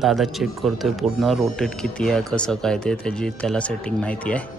दादा चेक करतोय पूर्ण रोटेट किती आहे कसं काय ते त्याला सेटिंग माहिती आहे.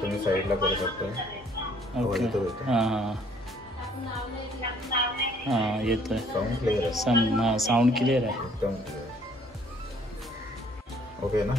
तुम्ही साईडला करू शकता. हां येतोय. साऊंड क्लिअर आहे. साऊंड क्लिअर आहे एकदम क्लिअर. ओके ना.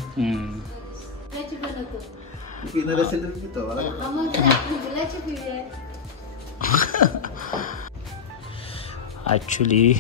ॲक्च्युली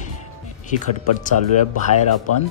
ही खटपट चालू आहे. बाहेर आपण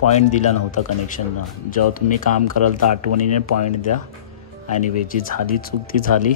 पॉईंट दिला नव्हता कनेक्शनला. जेव्हा तुम्ही काम कराल तर आठवणीने पॉईंट द्या. आणि वेची झाली चूक ती झाली.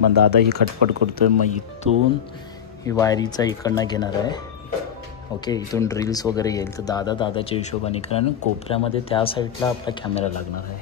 मग दादा ही खटपट करतोय. मग इथून ही वायरीचा इकडनं घेणार आहे. ओके इथून ड्रिल्स वगैरे येईल तर दादाच्या हिशोबाने कारण कोपऱ्यामध्ये त्या साईडला आपला कॅमेरा लागणार आहे.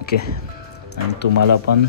ओके आणि तुम्हाला पण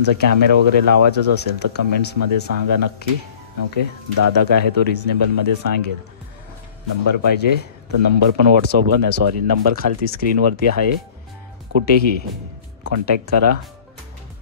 जर कॅमेरा वगैरे लावायचाच असेल तर कमेंट्समध्ये सांगा नक्की. ओके दादा काय आहे तो रिजनेबलमध्ये सांगेल. नंबर पाहिजे तर नंबर पण व्हॉट्सअपवर नाही सॉरी नंबर खालती स्क्रीनवरती आहे. कुठेही कॉन्टॅक्ट करा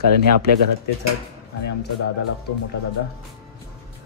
कारण हे आपल्या घरात तेच आहेत. आणि आमचा दादा लागतो मोठा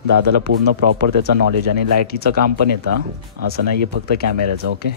दादाला पूर्ण प्रॉपर त्याचा नॉलेज आणि लाईटीचं काम पण येतं. असं नाही आहे फक्त कॅमेऱ्याचं. ओके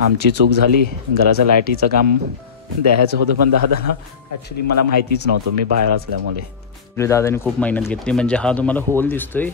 आमची चूक झाली. घराचं लाईटीचं काम द्यायचं होतं पण दादाला ॲक्च्युली मला माहितीच नव्हतं मी बाहेर असल्यामुळे. दादाने खूप मेहनत घेतली. म्हणजे हा तुम्हाला होल दिसतोय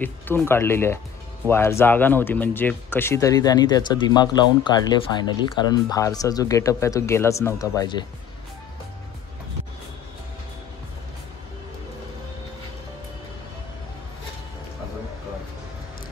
इथून काढलेले आहे. वायर जागा नव्हती म्हणजे कशी तरी त्यांनी त्याचा दिमाग लावून काढले फायनली. कारण बाहेरचा जो गेटअप आहे तो गेलाच नव्हता पाहिजे.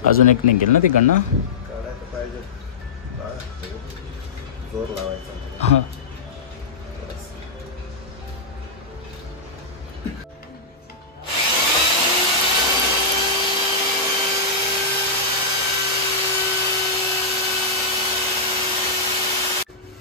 अजून एक निघेल ना तिकडनं. हां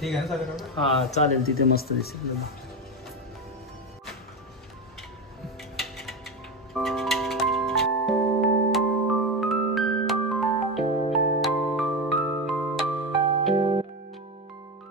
ठीक आहे ना. हां चालेल तिथे मस्त दिसेल.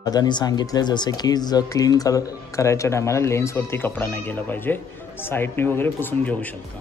दादानी सांगितलं जसं की जर क्लीन करायच्या टायमाला लेन्सवरती कपडा नाही गेला पाहिजे. साईडने वगैरे पुसून घेऊ शकता.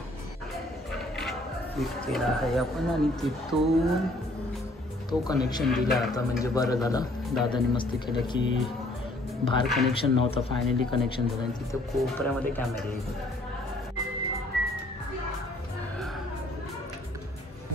केला आहे आपण आणि तिथून तो कनेक्शन दिला आता म्हणजे बरं झालं. दादानी मस्त केलं की बाहेर कनेक्शन नव्हतं फायनली कनेक्शन झालं. आणि तिथं कोपऱ्यामध्ये कॅमेरे येतो.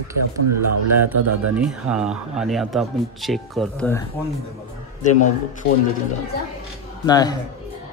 ओके आपण लावलाय आता दादानी. हां आणि आता आपण चेक करतोय. दे मग फोन दे तुझा. नाही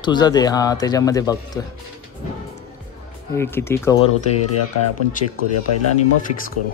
तुझा दे. हां त्याच्यामध्ये बघतोय हे किती कवर होतं एरिया काय आपण चेक करूया पहिला आणि मग फिक्स करू.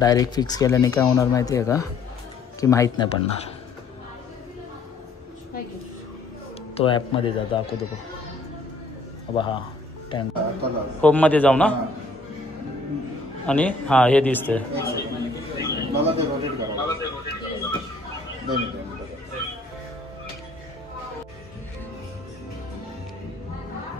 डायरेक्ट फिक्स केल्याने काय होणार माहिती आहे का की माहीत नाही पडणार. तो ॲपमध्ये जा दाखवतो बघ. हां टँक होममध्ये जाऊ ना. आणि हां हे दिसतंय.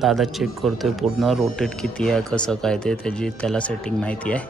दादा चेक करतोय पूर्ण रोटेट किती आहे कसं काय ते त्याला सेटिंग माहिती आहे.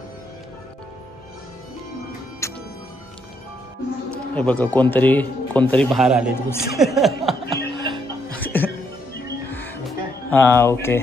हे बघा कोणतरी बाहेर आले दिवस. हां ओके.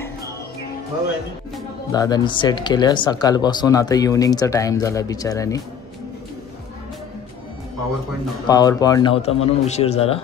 दादानी सेट केलं सकाळपासून. आता इव्हनिंगचा टाईम झाला बिचाऱ्यानी. पॉवर पॉईंट नव्हता म्हणून उशीर झाला.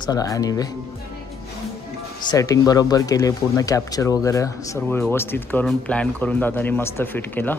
चला एनिवे सेटिंग बरोबर केले, पूर्ण कॅप्चर वगैरे सर्व व्यवस्थित करून प्लॅन करून दादानी मस्त फिट केला.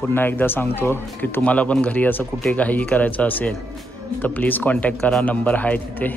पुन्हा एकदा सांगतो की तुम्हाला पण घरी असं कुठे काहीही करायचं असेल तर प्लीज कॉन्टॅक्ट करा. नंबर आहे तिथे,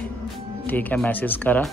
ठीक आहे. मेसेज करा,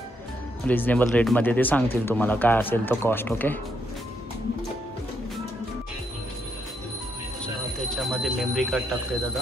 रिजनेबल रेटमध्ये ते सांगतील तुम्हाला काय असेल तो कॉस्ट. ओके. त्याच्यामध्ये मेमरी कार्ड टाकते दादा.